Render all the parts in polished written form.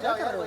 क्या कर रहे हो?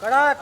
कड़क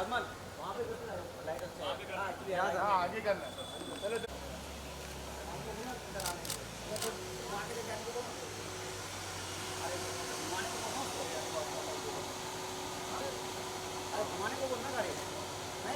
आगे करना है।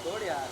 छोड़ यार।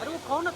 अरे वो कौन है?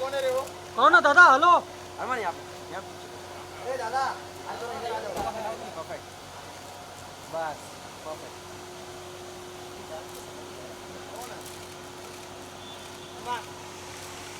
कौन है रे वो? कौन है दादा? हेलो अरमान यहाँ ए दादा आज तो इधर आ जाओ। परफेक्ट बस परफेक्ट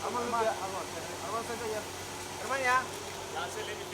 अरमान सर यार अरमान यहाँ से लेके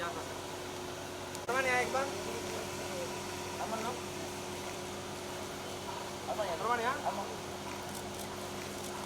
यहाँ अरमान यहाँ एक बार अरमान लो अरमान यहाँ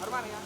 अरमान यहाँ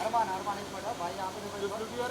अरमान एक मिनट भाई यहाँ पे देखो।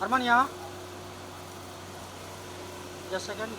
अरमान यहाँ। Just second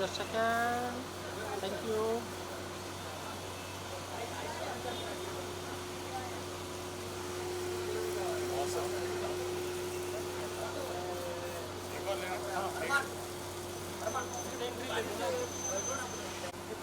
thank you.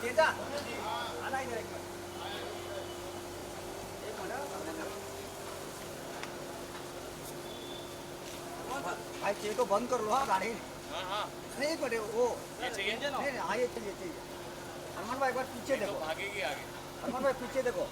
Teja आना इधर एक भाई चेक को बंद कर लो हाँ गाड़ी नहीं एक मिनट वो ये चाहिए नहीं हाँ ये चाहिए अरमान भाई एक बार पीछे देखो भागेगी आगे अरमान भाई पीछे देखो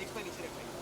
एक पे नीचे रखेंगे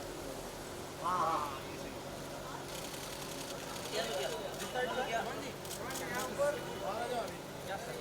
हाँ हाँ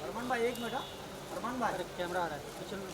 अरमान भाई एक मिनट अरमान भाई अरे कैमरा आ रहा है किचन में।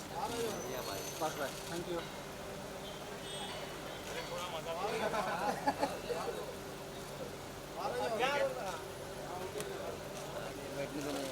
बस बस थैंक यू।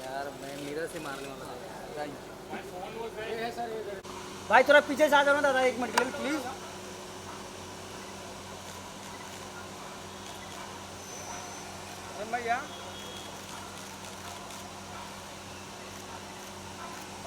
यार मैं मिरर से मारने वाला था भाई थोड़ा पीछे से आ जाओ ना दादा, एक मिनट के लिए प्लीज। भैया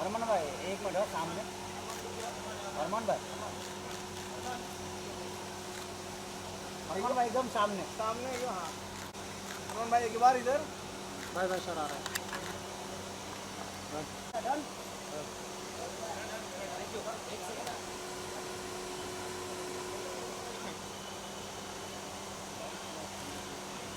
अरमान भाई एक मिनट सामने। अरमान भाई एकदम सामने। सामने क्यों हाँ अरमान भाई एक बार इधर भाई भाई सर आ रहा है। डन।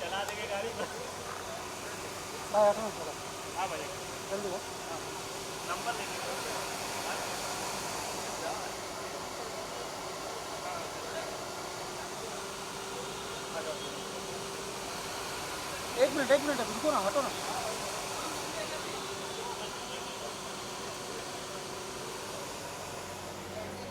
चला देंगे गाड़ी भाई अपना थोड़ा हाँ भाई जल्दी हो। नंबर लेके एक मिनट रुको ना, हटो ना।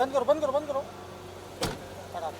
बंद करो खराब।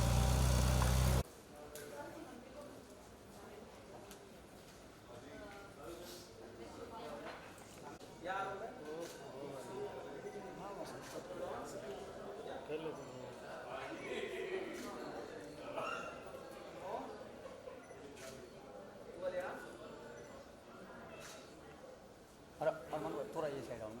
अरे अरमान भाई थोड़ा ये साइड आओ ना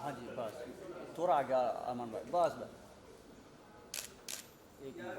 हाँ जी बस थोड़ा आ गया अरमान भाई बस एक मिनट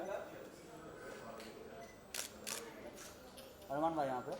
अरमान भाई यहाँ पे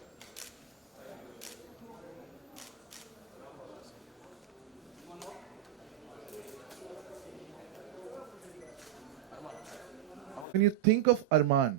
When you think of Arman,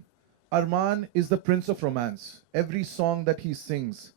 Arman is the prince of romance. Every song that he sings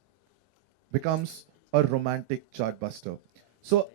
becomes a romantic chartbuster. So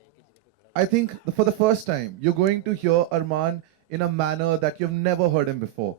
I think for the first time, you're going to hear Arman in a manner that you've never heard him before.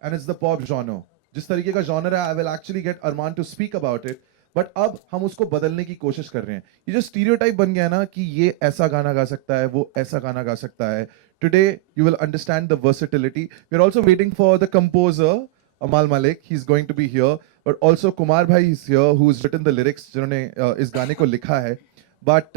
And it's the pop genre. Jis tarike ka genre hai, I will actually get Arman to speak about it. But अब हम उसको बदलने की कोशिश कर रहे हैं. ये जो स्टीरियोटाइप बन गया है ना कि ये ऐसा गाना गा सकता है, वो ऐसा गाना गा सकता है. Today you will understand the versatility. We are also waiting for the composer Amal Malik. He's going to be here, but also Kumar Bhai is here, who's written the lyrics, जिन्होंने इस गाने को लिखा है. But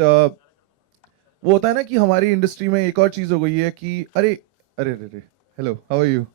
वो होता है ना कि हमारी इंडस्ट्री में एक और चीज हो गई है कि अरे अरे अरे हेलो हाउ आर यू.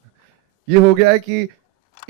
ये हो गया है कि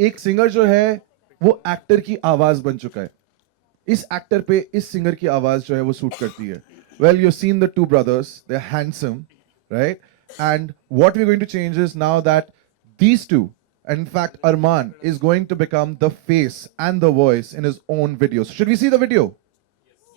एक सिंगर जो है वो एक्टर की आवाज बन चुका है. इस एक्टर पे इस सिंगर की आवाज जो है वो सूट करती है. Well you seen the two brothers, they are handsome, right? And what we are going to change is now that these two, and in fact Arman is going to become the face and the voice in his own videos. Should we see the video?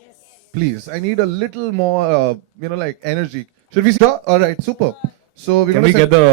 Yes. Please, I need a little more like energy. Should we see? All right, super. So we're Can going we to get the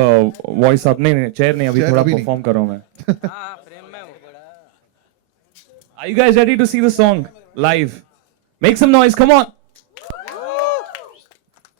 voice up? नहीं chair नहीं अभी Chair थोड़ा अभी नहीं. perform कर रहा हूँ मैं. हाँ प्रेम में हूँ. Are you guys ready to see the song live? Make some noise, come on.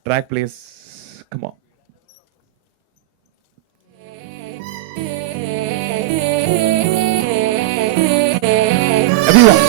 Track please. Come on. Everyone.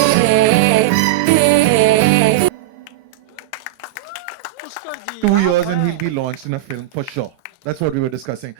2 years and he'll be launched in a film for sure. That's what we were discussing.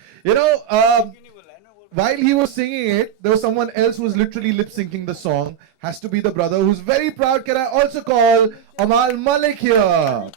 While he was singing it, there was someone else who was literally lip syncing the song. Has to be the brother who's very proud. Can I also call Amal Malik here?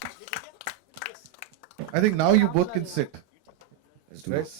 I think now you both can sit. Right?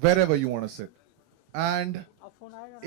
Wherever you want to sit. And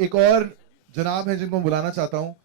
एक और जनाब हैं जिनको बुलाना चाहता हूँ.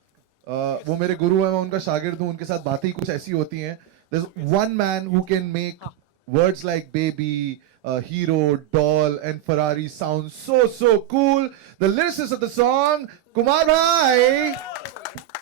वो मेरे गुरु हैं, मैं उनका शागिर्द हूँ. उनके साथ बातें ही कुछ ऐसी होती हैं. There's one man who can make words like baby, hero, doll, and Ferrari sound so cool. The lyricist of the song, Kumar Bhai.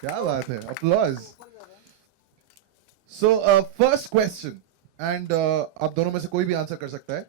क्या बात है? Applause. So first question, and आप दोनों में से कोई भी आंसर कर सकता है.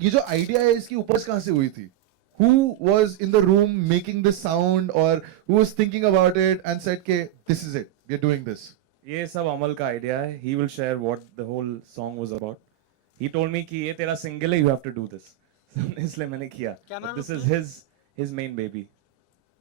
ये जो आइडिया है इसकी उपज कहाँ से हुई थी? Who was in the room making this sound, or who was thinking about it and said के this is it, we are doing this? ये सब अमल का आइडिया है. He will share what the whole song was about. He told me कि ये तेरा single है, you have to do this. इसलिए मैंने किया. But this is his main baby.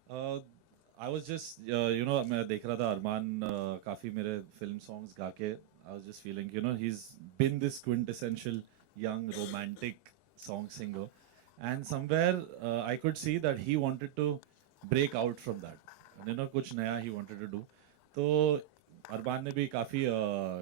I was just मैं देख रहा था अरमान काफी मेरे फिल्म सॉन्ग्स गा के. I was just feeling he's been this quintessential young romantic song singer, and somewhere I could see that he wanted to break out from that, and कुछ नया he wanted to do. तो urban ने भी काफ़ी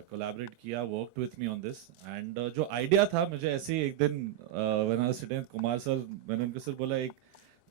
collaborate किया, worked with me on this. And जो idea था मुझे ऐसे ही एक दिन when I was sitting with Kumar sir, मैंने उनको सिर्फ बोला एक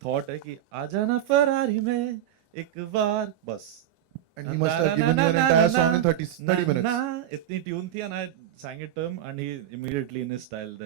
थॉट है कि आ जाना फरारी में एक बार बस. And he must have given you an entire song in 30 minutes. इतनी ट्यून थी, and I sang it to him, and he immediately in his style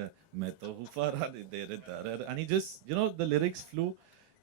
मैं तो हूँ फरारी तेरे दर, and he just the lyrics flew.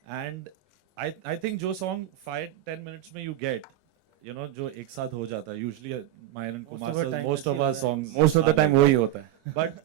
And I think जो song 5-10 minutes में you get, जो एक साथ हो जाता है. Usually mine and Kumar sir, most of our songs, Most of the time वही होता है. but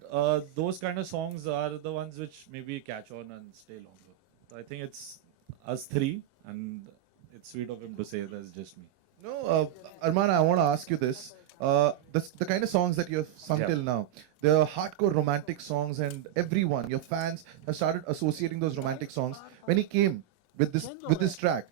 those kind of songs are the ones which maybe catch on and stay longer. So I think it's us three, and it's sweet of him to say that's just me. No, Arman, I want to ask you this. The kind of songs that you have sung till now, they're hardcore romantic songs, and everyone, your fans, have started associating those romantic songs. When he came with this track,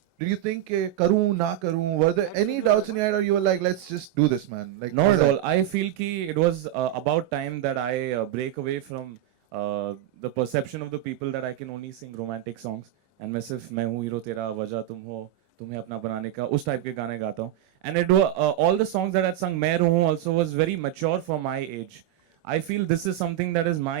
did you think karu na karu? Were there any doubts in your head, or you were like, let's just do this, man? Like, Not at all. I feel कि it was about time that I break away from the perception of the people that I can only sing romantic songs, and मैं सिर्फ मैं हूँ hero तेरा, वजह तुम हो, तुम्हें अपना बनाने का, उस टाइप के गाने गाता हूँ. And it all the songs that I sung मैं रहूँ also was very mature for my age. I feel this is something that is my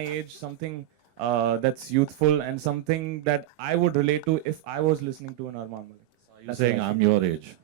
age, something that's youthful, and something that I would relate to if I was listening to an Arman Malik. You're saying I'm your age.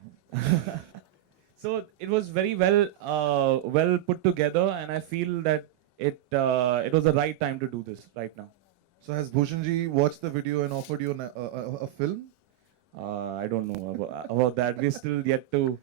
So it was very well put together, and I feel that it was the right time to do this right now. So has Bhushanji watched the video and offered you a film? I don't know about that. We're still yet to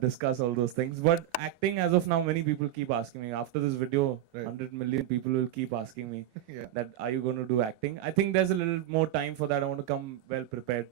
discuss all those things. But acting, as of now, many people keep asking me. After this video, Right. 100 million people will keep asking me Yeah. that, are you going to do acting? I think there's a little more time for that. I want to come well prepared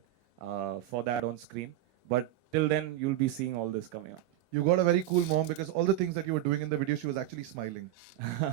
for that on screen. But till then, you'll be seeing all this coming up. You got a very cool mom, because all the things that you were doing in the video, she was actually smiling.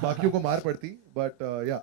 बाकियों को मार पड़ती, but yeah.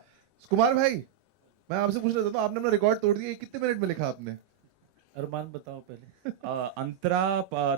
Kumar भाई, मैं आपसे पूछना चाहता हूँ, आपने अपना रिकॉर्ड तोड़ दिया. ये कितने मिनट में लिखा आपने? अरमान बताओ पहले। अंतरा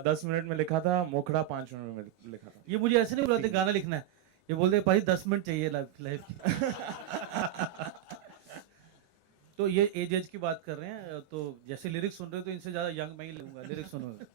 10 मिनट में लिखा था, मोखड़ा 5 मिनट में लिखा था। ये मुझे ऐसे नहीं बुलाते गाना लिखना है, ये बोलते भाई 10 मिनट चाहिए लाइफ तो ये एज की बात कर रहे हैं, तो जैसे लिरिक्स सुन रहे हो तो इनसे ज्यादा यंग मैं ही लूंगा लिरिक्स सुनोगे।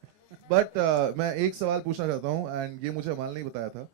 बट मैं एक सवाल पूछना चाहता हूँ, एंड ये मुझे अमाल ने बताया था।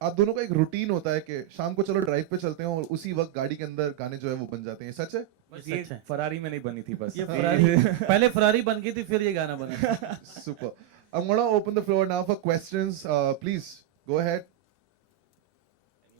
आप दोनों का एक रूटीन होता है कि शाम को चलो ड्राइव पे चलते हैं और उसी वक्त गाड़ी के अंदर गाने जो है वो बन जाते हैं, सच है? बस ये फरारी में नहीं बनी थी बस। ये फरारी पहले फरारी बन गई थी, फिर ये गाना बना। Super. I'm gonna open the floor now for questions. Please go ahead.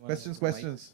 Questions.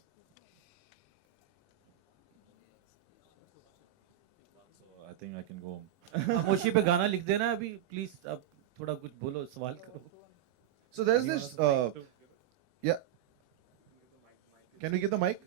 I think I can go home. खामोशी पे गाना लिख देना अभी प्लीज, अब थोड़ा कुछ बोलो, सवाल करो। So there's this. Yeah. Can we get the mic?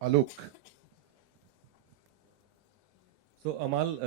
Alok. So अमाल,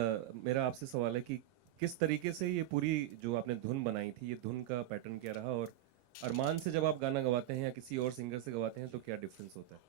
मेरा आपसे सवाल है कि किस तरीके से ये पूरी जो आपने धुन बनाई थी, ये धुन का पैटर्न क्या रहा, और अरमान से जब आप गाना गवाते हैं या किसी और सिंगर से गवाते हैं तो क्या डिफरेंस होता है?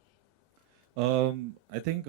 I think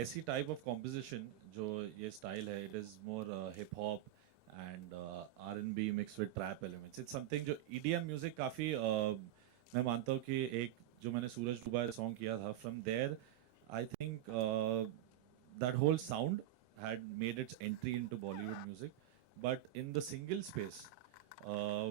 ऐसी टाइप ऑफ कॉम्पोजिशन जो ये स्टाइल है, it is more hip hop and R&B mix with trap elements. It's something जो EDM म्यूजिक काफ़ी मैं मानता हूँ कि एक जो मैंने सूरज डूबा सॉन्ग किया था, from there I think that whole sound had made its entry into Bollywood music, but in the single space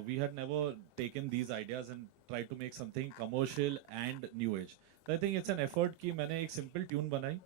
we had never taken these ideas and tried to make something commercial and new age. So I think it's an effort कि मैंने एक simple tune बनाई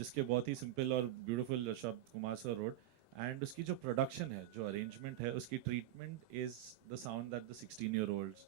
जिसके बहुत ही simple और beautiful शब्द Kumar sir wrote, and उसकी जो production है, जो arrangement है, उसकी treatment is the sound that the 16-year-olds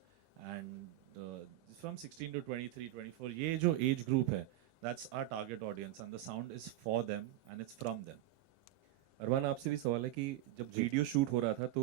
and from 16 to 23, 24, ये जो age group है, that's our target audience and the sound is for them and it's from them. अरमान, आपसे भी सवाल है कि जब वीडियो शूट हो रहा था तो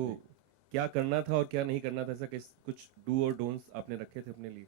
क्या करना था और क्या नहीं करना था, ऐसा कुछ डू और डोंट्स आपने रखे थे अपने लिए?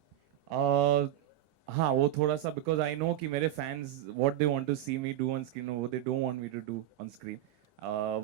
हाँ, वो थोड़ा सा, बिकॉज आई नो कि मेरे fans what they want to see me do on screen, वो they don't want me to do on screen,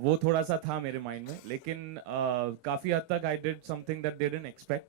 वो थोड़ा सा था मेरे माइंड में, लेकिन काफ़ी हद तक I did something that they didn't expect.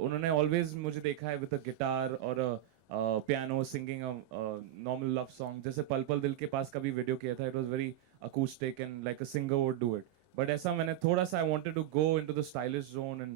उन्होंने ऑलवेज मुझे देखा है विद अ गिटार और piano singing normal love song, जैसे पल पल दिल के पास का भी वीडियो किया था, it was very acoustic and like a singer would do it, but ऐसा मैंने थोड़ा सा I wanted to go into the stylish zone and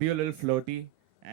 be a little flirty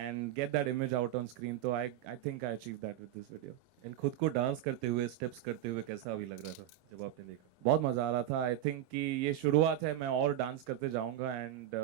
and get that image out on screen, so I think I achieved that with this video. And खुद को dance करते हुए, steps करते हुए कैसा अभी लग रहा था जब आपने देखा? बहुत मजा आ रहा था। आई थिंक कि ये शुरुआत है, मैं और डांस करते जाऊंगा, and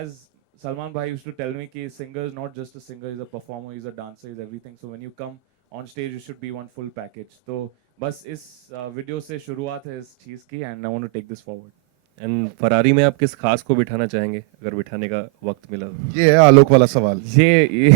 as Salman bhai used to tell me कि singer is not just a singer, he's a performer, he's a dancer, he's everything, so when you come on stage you should be one full package. तो बस इस video से शुरुआत है इस चीज़ की, and I want to take this forward. And Ferrari में आप किस खास को बिठाना चाहेंगे अगर बिठाने का वक्त मिला? ये है आलोक वाला सवाल। ये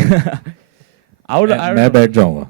मैं बैठ जाऊंगा।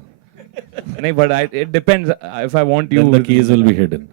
नहीं, but it depends if I want you, Then the keys will be hidden.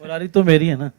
Ferrari तो मेरी है ना।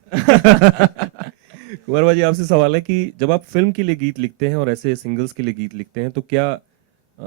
कुमार भाई, आपसे सवाल है कि जब आप फिल्म के लिए गीत लिखते हैं और ऐसे सिंगल्स के लिए गीत लिखते हैं तो क्या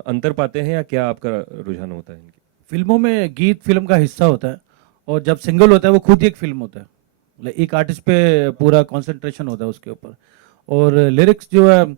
अंतर पाते हैं या क्या आपका रुझान होता है इनकी? फिल्मों में गीत फिल्म का हिस्सा होता है, और जब सिंगल होता है वो खुद ही एक फिल्म होता है, मतलब एक आर्टिस्ट पे पूरा कंसंट्रेशन होता है उसके ऊपर। और लिरिक्स जो है,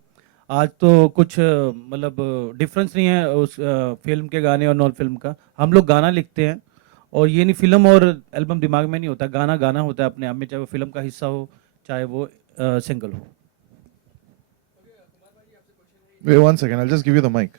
आज तो कुछ मतलब डिफरेंस नहीं है उस फिल्म के गाने और नॉन फिल्म का। हम लोग गाना लिखते हैं और ये नहीं फिल्म और एल्बम दिमाग में नहीं होता, गाना गाना होता है अपने आप में, चाहे वो फिल्म का हिस्सा हो चाहे वो सिंगल हो। Wait 1 second, I'll just give you the mic.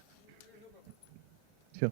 Here.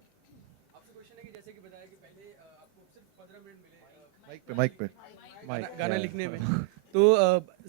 Mic पे गाना लिखने में तो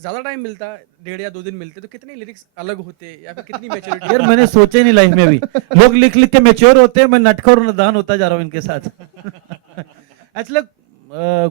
ज्यादा टाइम मिलता, 1.5 या 2 दिन मिलते, तो कितने लिरिक्स अलग होते या फिर कितनी मैच्योरिटी? यार मैंने सोचा ही नहीं लाइफ में भी, लोग लिख लिख के मैच्योर होते हैं, मैं नटखोर और नादान होता जा रहा हूँ इनके साथ। एक्चुअली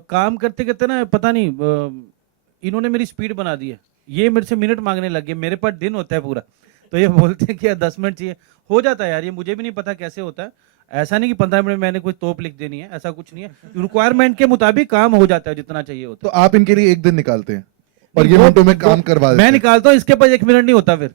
काम करते करते ना, पता नहीं इन्होंने मेरी स्पीड बना दी है, ये मेरे से मिनट मांगने लग गए, मेरे पास दिन होता है पूरा, तो ये बोलते हैं कि यार 10 मिनट चाहिए, हो जाता है यार, ये मुझे भी नहीं पता कैसे होता है। ऐसा नहीं कि 15 मिनट में मैंने कोई तोप लिख देनी है, ऐसा कुछ नहीं है, रिक्वायरमेंट के मुताबिक काम हो जाता है जितना चाहिए होता तो आप इनके लिए 1 दिन निकालते हैं और ये मिनटों में काम करवा देते मैं हैं। निकालता हूँ, इसके पास 1 मिनट नहीं होता फिर।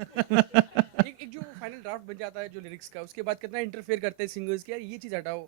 एक जो फाइनल ड्राफ्ट बन जाता है जो लिरिक्स का, उसके बाद कितना इंटरफेयर करते हैं सिंगर्स कि यार ये चीज हटाओ,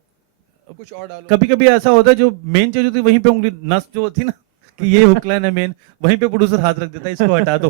कुछ और डालो? कभी कभी ऐसा होता है जो मेन चीज होती है वहीं पे उंगली नस जो होती है ना कि ये हुक लाइन है मेन, वहीं पे प्रोड्यूसर हाथ रख देता है, इसको हटा दो,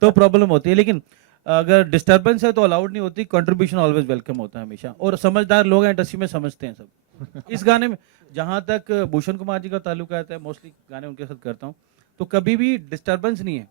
तो प्रॉब्लम होती है। लेकिन अगर डिस्टर्बेंस है तो अलाउड नहीं होती, कंट्रीब्यूशन ऑलवेज वेलकम होता है हमेशा, और समझदार लोग हैं इंडस्ट्री में, समझते हैं सब। इस गाने में जहाँ तक भूषण कुमार जी का ताल्लुक आता है, मोस्टली गाने उनके साथ करता हूँ, तो कभी भी डिस्टरबेंस नहीं है।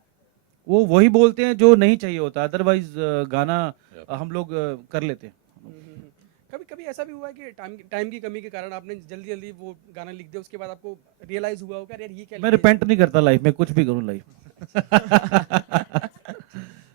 वो वही बोलते हैं जो नहीं चाहिए होता, अदरवाइज गाना हम लोग कर लेते हैं। कभी कभी ऐसा भी हुआ है कि टाइम की कमी के कारण आपने जल्दी जल्दी वो गाना लिख दिया, उसके बाद आपको रियलाइज हुआ होगा यार ये क्या मैं लिख दिया? रिपेंट नहीं करता लाइफ में, कुछ भी करूँ लाइफ।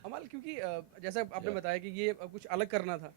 अमल, क्योंकि जैसा आपने बताया कि ये कुछ अलग करना था,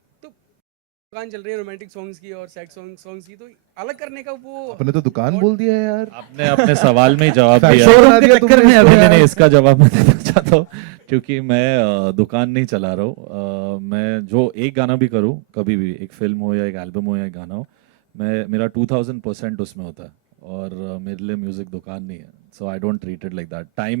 तो दुकान चल रही है रोमांटिक सॉन्ग्स की और सैड सॉन्ग्स की, तो अलग करने का वो अपने तो दुकान बोल दिया है यार। आपने अपने सवाल में ही जवाब दिया। Fashion शोरूम बना के दिया चक्कर तुमने में इसको अभी नहीं यार। नहीं, इसका जवाब मैं देना चाहता हूँ क्योंकि मैं दुकान नहीं चला रहा हूँ। मैं जो एक गाना भी करूँ, कभी भी एक फिल्म हो या एक एल्बम हो या एक गाना हो, मेरा 2000% उसमें होता है। और मेरे लिए म्यूजिक दुकान नहीं है, so I don't treat it like that. Time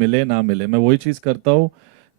मिले ना मिले, मैं वही चीज़ करता हूँ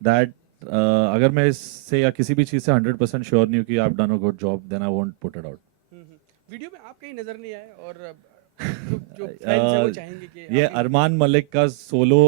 दैट अगर मैं इससे या किसी भी चीज़ से 100% श्योर नहीं हूँ कि आप done a good job, then I won't put it out. Video में आप कहीं नजर नहीं आए, और जो फैंस हैं वो चाहेंगे कि ये आप भी- अरमान मलिक का सोलो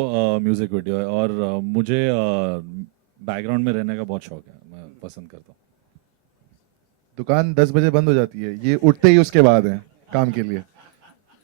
म्यूजिक वीडियो है और मुझे बैकग्राउंड में रहने का बहुत शौक है, मैं पसंद करता हूँ। दुकान 10 बजे बंद हो जाती है, ये उठते ही उसके बाद है काम के लिए।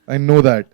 I know that.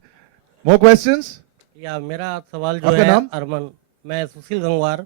More questions? या मेरा सवाल जो आपका है नाम? अरमान, मैं सुशील गंगवार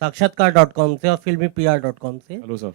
साक्षात्कार.com से और filmypr.com से। Hello sir.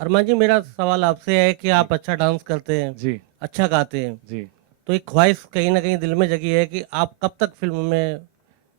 अरमान जी, मेरा सवाल आपसे है कि आप अच्छा डांस करते हैं, जी अच्छा गाते हैं, जी। तो एक ख्वाहिश कहीं ना कहीं दिल में जगी है कि आप कब तक फिल्म में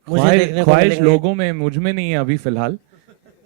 मुझे देखने को ख्वाहिश मिलेंगे? लोगों में, मुझ में नहीं है अभी फिलहाल,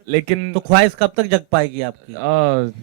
लेकिन तो ख्वाहिश कब तक जग पाएगी आपकी? आ,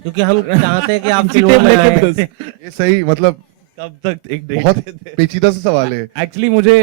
क्योंकि हम चाहते हैं कि आप इंची फिल्मों टेप में लेके आए। बस। ये सही, मतलब कब तक एक डेट बहुत पेचीदा सा सवाल है। एक्चुअली मुझे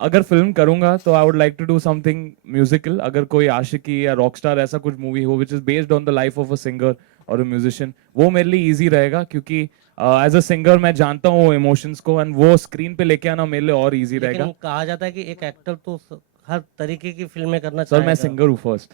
अगर फिल्म करूंगा तो I would like to do something musical. अगर कोई आशिकी या रॉकस्टार ऐसा कुछ मूवी हो which is based on the life of a singer और अ म्यूजिशियन, वो मेरे लिए इजी रहेगा, क्योंकि एज अ सिंगर मैं जानता हूँ इमोशंस को, एंड वो स्क्रीन पे लेके आना मेरे लिए और इजी रहेगा। लेकिन कहा जाता है कि एक एक्टर तो हर तरीके की फिल्में करना सर मैं चाहेगा। सिंगर हूँ first,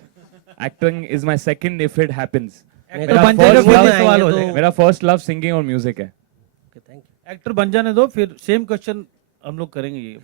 acting is my second if it happens. नहीं, तो तो बन जाएगा, first फिर में ये आएंगे सवाल हो तो- जाएगा। मेरा फर्स्ट लव सिंगिंग और म्यूजिक है। Okay, thank you. एक्टर बन जाने दो, फिर सेम क्वेश्चन हम लोग करेंगे ये।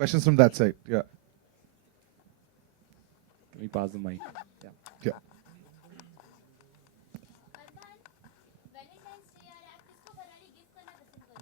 Questions from that side? Yeah. Can we pass the mic? Yeah.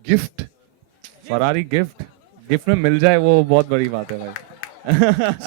Gift? Ferrari gift, gift में मिल जाए वो बहुत बड़ी बात है भाई।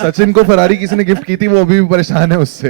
सचिन को फरारी किसी ने गिफ्ट की थी, वो अभी भी परेशान है उससे।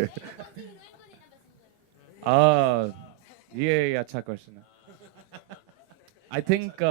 ये अच्छा क्वेश्चन है। I think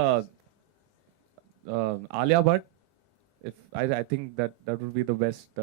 Alia Bhatt, if I think that would be the best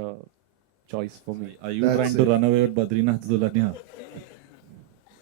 choice for me. Are you That's trying to it. run away with Badrinath Dulhania?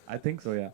I think so, yeah.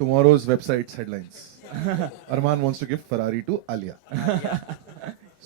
Tomorrow's website's headlines. Arman wants to give Ferrari to Alia.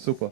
Super.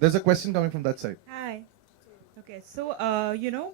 There's a question coming from that side. Hi. Okay, so you know,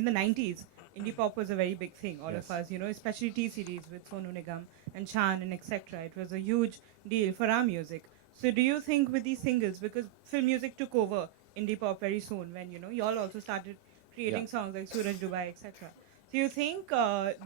in the 90s, indie pop was a very big thing. All Yes. of us, you know, especially T series with Sonu Nigam and Chan and etc. It was a huge deal for our music. So do you think with these singles, because film music took over indie pop very soon, when you know you all also started creating Yeah. songs like Suraj Dubai, etc. Do you think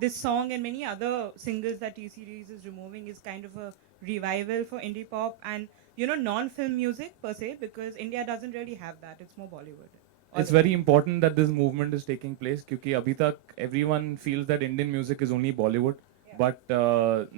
this song and many other singles that T series is removing is kind of a revival for indie pop and you know non-film music per se, because India doesn't really have that; it's more Bollywood. It's very important that this movement is taking place, क्योंकि अभी तक everyone feels that Indian music is only Bollywood, but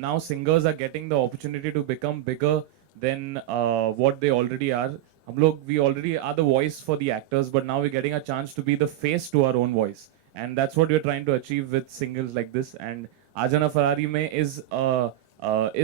now singers are getting the opportunity to become bigger than what they already are. हम लोग we already are the voice for the actors, but now we're getting a chance to be the face to our own voice, and that's what we're trying to achieve with singles like this. And Ajana Ferrari mein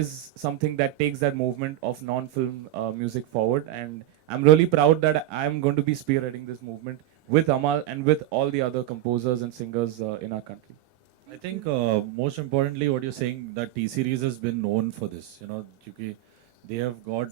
is something that takes that movement of non-film music forward, and I'm really proud that I'm going to be spearheading this movement with Amal and with all the other composers and singers in our country. I think most importantly, what you're saying, that T Series has been known for this. You know, because they have got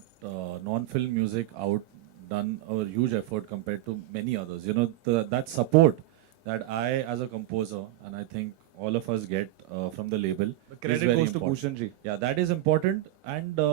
non-film music out, done a huge effort compared to many others. You know, that support that I, as a composer, and I think all of us get from the label, The is credit very goes to important. Bhushan ji. Yeah, that is important. And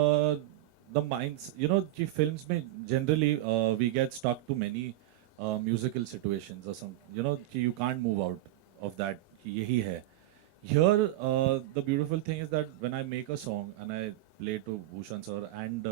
the minds, you know, ki films mein generally we get stuck to many musical situations or some, you know, ki you can't move out of that, ki yahi hai. Here, the beautiful thing is that when I make a song and I play to Bhushan sir, and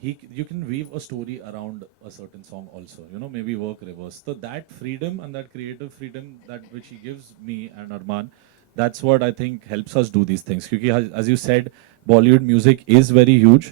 you can weave a story around a certain song also, you know, maybe work reverse. So that freedom and that creative freedom that which he gives me and Arman, that's what I think helps us do these things. Because as you said, Bollywood music is very huge.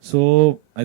So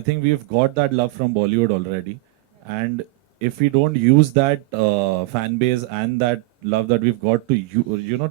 I think we've got that love from Bollywood already. And if we don't use that fan base and that love that we've got to,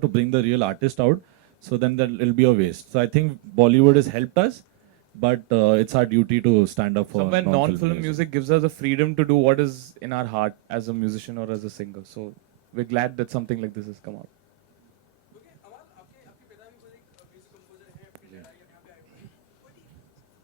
to bring the real artist out, so then it'll be a waste. So I think Bollywood has helped us, but it's our duty to stand up for Somewhere non-film non-film music gives us the freedom to do what is in our heart as a musician or as a singer. So we're glad that something like this has come out. Okay अमाल आपके पिता भी खुद एक music composer हैं अपने dad यहाँ पे आए हुए हैं कोई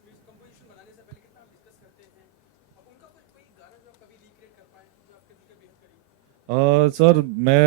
म्यूजिक कंपोजिशन बनाने से पहले कितना आप डिस्कस करते हैं अब उनका कोई गाना जो आप कभी रिक्रिएट कर पाए जो आपके दिल के बेहद करीब सर मैं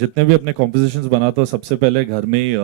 जितने भी अपने कॉम्पोजिशंस बनाता हूँ सबसे पहले घर में ही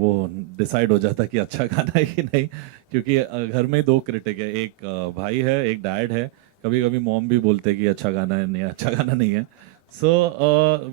वो डिसाइड हो जाता है कि अच्छा गाना है कि नहीं, क्योंकि घर में ही दो क्रिटिक है, एक भाई है एक डैड है, कभी कभी मॉम भी बोलते हैं कि अच्छा गाना है नहीं अच्छा गाना नहीं है. So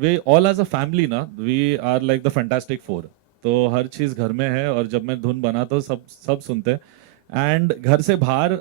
we all as a family ना we are like the fantastic four, तो हर चीज़ घर में है और जब मैं धुन बनाता हूँ सब सुनते हैं. एंड घर से बाहर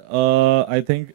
I think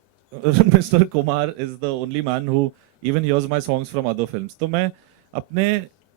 mister Kumar is the only man who even hears my songs from other films. तो मैं अपने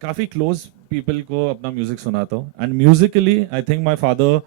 काफ़ी क्लोज पीपल को अपना म्यूजिक सुनाता हूँ. And musically I think my father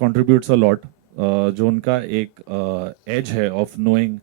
contributes a lot, जो उनका एक एज है of knowing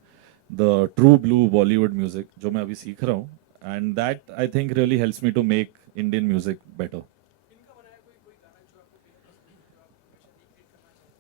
the true blue Bollywood music जो मैं अभी सीख रहा हूँ. And that I think really helps me to make Indian music better.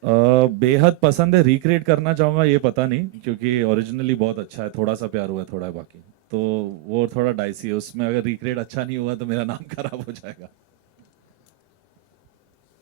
बेहद पसंद है, रिक्रिएट करना चाहूँगा ये पता नहीं, क्योंकि ओरिजिनली बहुत अच्छा है, थोड़ा सा प्यार हुआ है थोड़ा है बाकी, तो वो थोड़ा डाइसी है. उसमें अगर रिक्रिएट अच्छा नहीं हुआ तो मेरा नाम खराब हो जाएगा.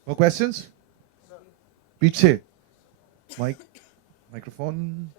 More questions? पीछे microphone.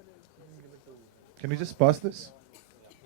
Can you just pass this?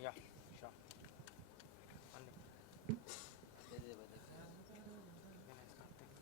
Yeah, sure.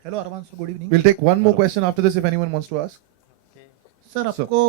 Hello Armaan sir, good evening. We'll take one more question after this if anyone wants to ask. Sir आपको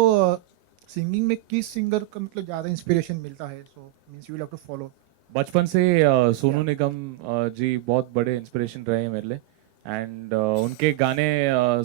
सिंगिंग में किस सिंगर का मतलब ज़्यादा इंस्पिरेशन मिलता है? So means you will have to follow. बचपन से सोनू निगम जी बहुत बड़े इंस्पिरेशन रहे हैं मेरे लिए. एंड उनके गाने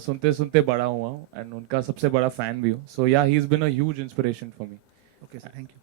सुनते सुनते बड़ा हुआ हूँ एंड उनका सबसे बड़ा फैन भी हूँ. So yeah he is been a huge inspiration for me. Okay sir, thank you.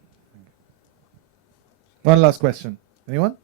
One last question. Anyone?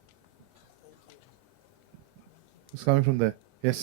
Who's coming from there? Yes.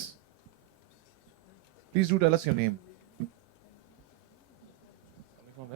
Please do tell us your name.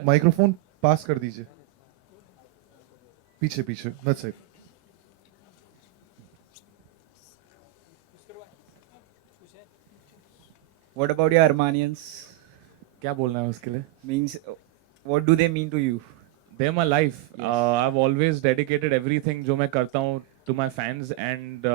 Microphone pass कर दीजिए. पीछे पीछे. That's it. What about your Armanians? क्या बोलना है उसके लिए? Means, what do they mean to you? They're my life. I've always dedicated everything जो मैं करता हूँ to my fans, and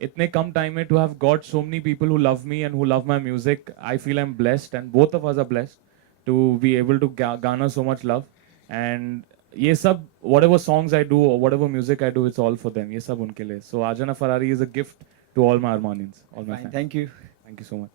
इतने कम टाइम में to have got so many people who love me and who love my music, I feel I'm blessed, and both of us are blessed to be able to garner so much love. And ये सब whatever songs I do or whatever music I do, it's all for them. ये सब उनके लिए. So Ajana Ferrari is a gift to all my Armanians, all my Fine, fans. thank you. Thank you so much.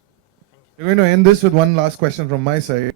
We're going to end this with one last question from my side.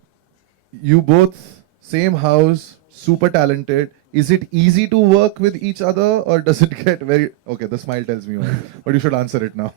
You both, same house, super talented. Is it easy to work with each other or does it get very... Okay, the smile tells me all. But you should answer it now.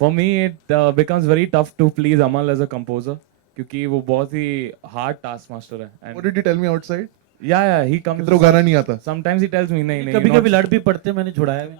For me, it becomes very tough to please Amal as a composer, क्योंकि वो बहुत ही hard taskmaster है. And What did you tell me outside? yeah, he comes. कितनों गाना नहीं आता. Sometimes he tells me नहीं. कभी you're कभी not- लड़ भी पड़ते, मैंने छुड़ाया भी.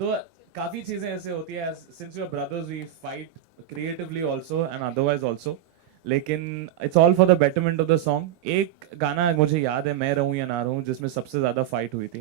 तो काफी चीजें ऐसे होती है. Since we are brothers, we fight creatively also and otherwise also. लेकिन it's all for the betterment of the song. एक गाना मुझे याद है, मैं रहूं या ना रहूं, जिसमें सबसे ज्यादा फाइट हुई थी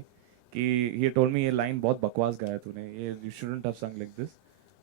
कि he told me ये लाइन बहुत बकवास गाया तूने, ये you shouldn't have sung like this.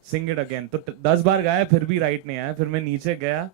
Sing it again. तो 10 बार गाया फिर भी राइट नहीं आया. फिर मैं नीचे गया,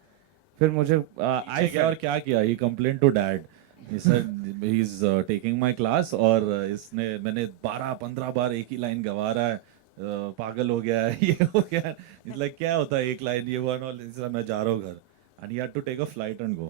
फिर मुझे और क्या किया? He complained to dad. He said he's taking my class और इसने मैंने 12-15 बार एक ही लाइन गवा रहा है, पागल हो गया है, ये हो गया है. He's like क्या होता है एक लाइन, ये हुआ ना, मैं जा रहा हूँ घर. And he had to take a flight and go.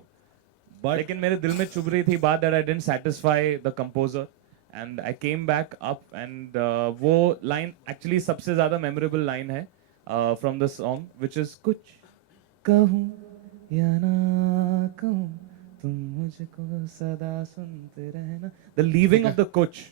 But लेकिन मेरे दिल में चुभ रही थी बात that I didn't satisfy the composer, and I came back up, and वो line actually सबसे ज़्यादा memorable line है from the song, which is कुछ कहूँ या ना कहूँ तुम मुझको सदा सुनते रहना. The leaving of the कुछ.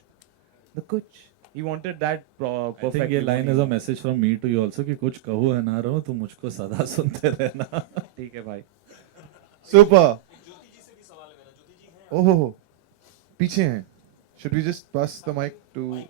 He wanted that I perfect. think ये line is a message from me to you also कि कुछ कहूँ है ना रहो तुम मुझको सदा सुनते रहना. ठीक है भाई. Super. Oh, पीछे हैं. Should we just pass the mic to...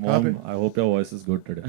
Mom, I hope your voice is good today.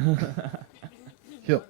Here.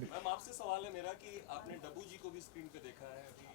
Ma'am आपसे सवाल है मेरा कि आपने डब्बू जी को भी स्क्रीन पे देखा है, अभी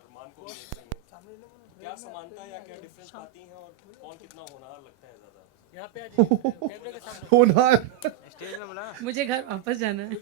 अरमान को भी देख रही हैं, क्या समानता या क्या डिफरेंस पाती हैं और कौन कितना होनहार लगता है ज्यादा? यहाँ पे आ जाइए, कैमरे के सामने होनहार. स्टेज में बुला। मुझे घर वापस जाना है.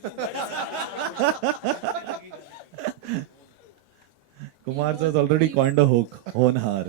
Kumar has already coined a hook. Honhar.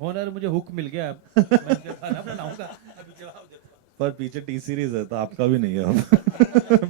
Honour मुझे हुक मिल गया अब मैं इनका खाना बनाऊंगा अभी जवाब दे. पर पीछे टी सीरीज है तो आपका भी नहीं है अब.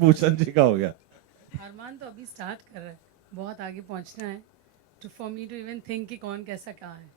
भूषण जी का हो गया. अरमान तो अभी स्टार्ट कर रहा है, बहुत आगे पहुंचना है too for me to even think कि कौन कैसा कहाँ है.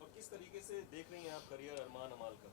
और किस तरीके से देख रही हैं आप करियर अरमान अमाल का?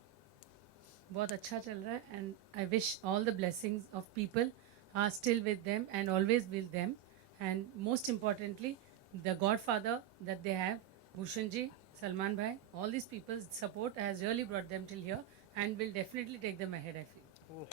बहुत अच्छा चल रहा है and I wish all the blessings of people are still with them and always with them and most importantly the godfather that they have, Bhushan ji, Salman bhai, all these people's support has really brought them till here and will definitely take them ahead, I feel.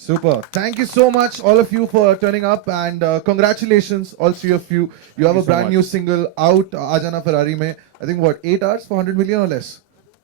Super. Thank you so much, all of you, for turning up, and congratulations also of you. You have a you so brand much. new single out, Ajana Ferrari mein. I think what, 8 hours for 100 million or less?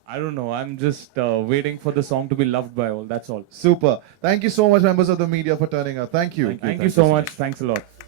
I don't know. I'm just waiting for the song to be loved by all. That's all. Super. Thank you so much, members of the media, for turning up. Thank you. Thank you so much. Thanks a lot.